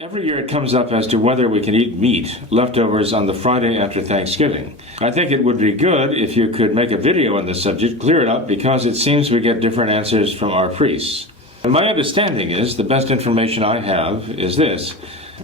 Every year it comes up as to whether we can eat meat, leftovers on the Friday after Thanksgiving. I think it would be good if you could make a video on this subject, clear it up, because it seems we get different answers from our priests. And my understanding is, the best information I have is this.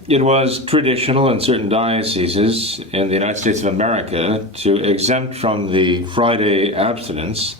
It was traditional in certain dioceses in the United States of America to exempt from the Friday abstinence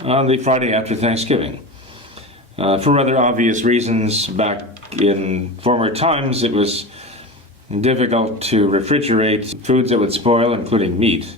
on the Friday after Thanksgiving. For rather obvious reasons, back in former times it was difficult to refrigerate foods that would spoil, including meat.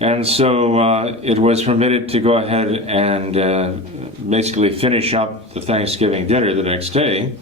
And so it was permitted to go ahead and basically finish up the Thanksgiving dinner the next day.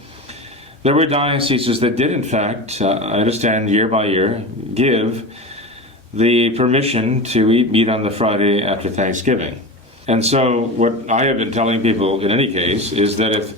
There were dioceses that did, in fact, I understand year by year, give the permission to eat meat on the Friday after Thanksgiving. And so what I have been telling people in any case is that if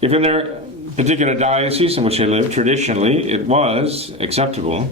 in their particular diocese in which they live, traditionally it was acceptable,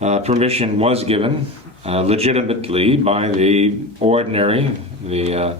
permission was given legitimately by the ordinary, the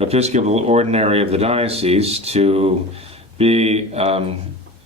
Episcopal ordinary of the diocese, to be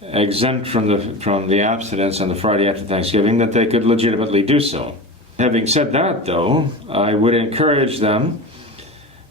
exempt from the abstinence on the Friday after Thanksgiving, that they could legitimately do so. Having said that, though, I would encourage them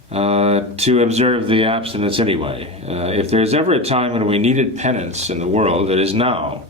to observe the abstinence anyway. If there's ever a time when we needed penance in the world, it is now.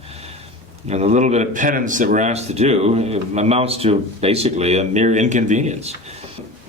And the little bit of penance that we're asked to do amounts to basically a mere inconvenience.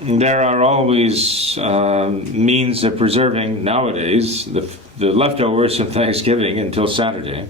There are always means of preserving nowadays the leftovers from Thanksgiving until Saturday.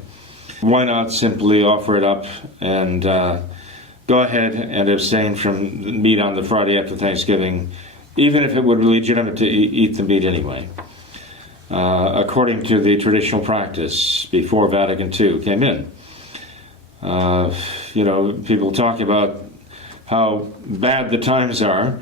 Why not simply offer it up and go ahead and abstain from meat on the Friday after Thanksgiving, even if it would be legitimate to eat the meat anyway, according to the traditional practice before Vatican II came in. People talk about how bad the times are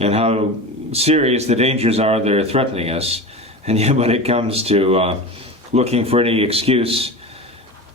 and how serious the dangers are that are threatening us, and yet when it comes to looking for any excuse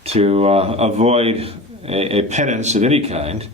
to avoid a penance of any kind,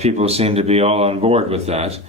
people seem to be all on board with that.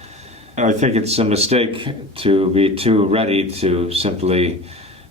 I think it's a mistake to be too ready to simply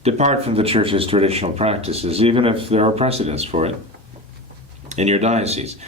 depart from the Church's traditional practices, even if there are precedents for it in your diocese.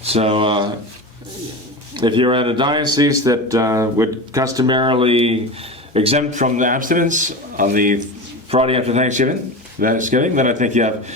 So if you're at a diocese that would customarily exempt from the abstinence on the Friday after Thanksgiving, then I think you have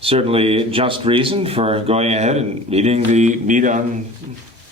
certainly just reason for going ahead and eating the meat on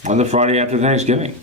the Friday after Thanksgiving.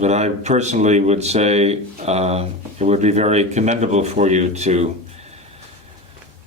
But I personally would say it would be very commendable for you to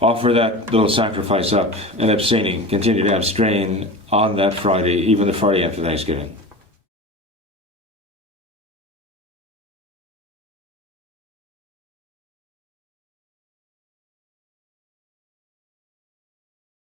offer that little sacrifice up and continue to abstain on that Friday, even the Friday after Thanksgiving.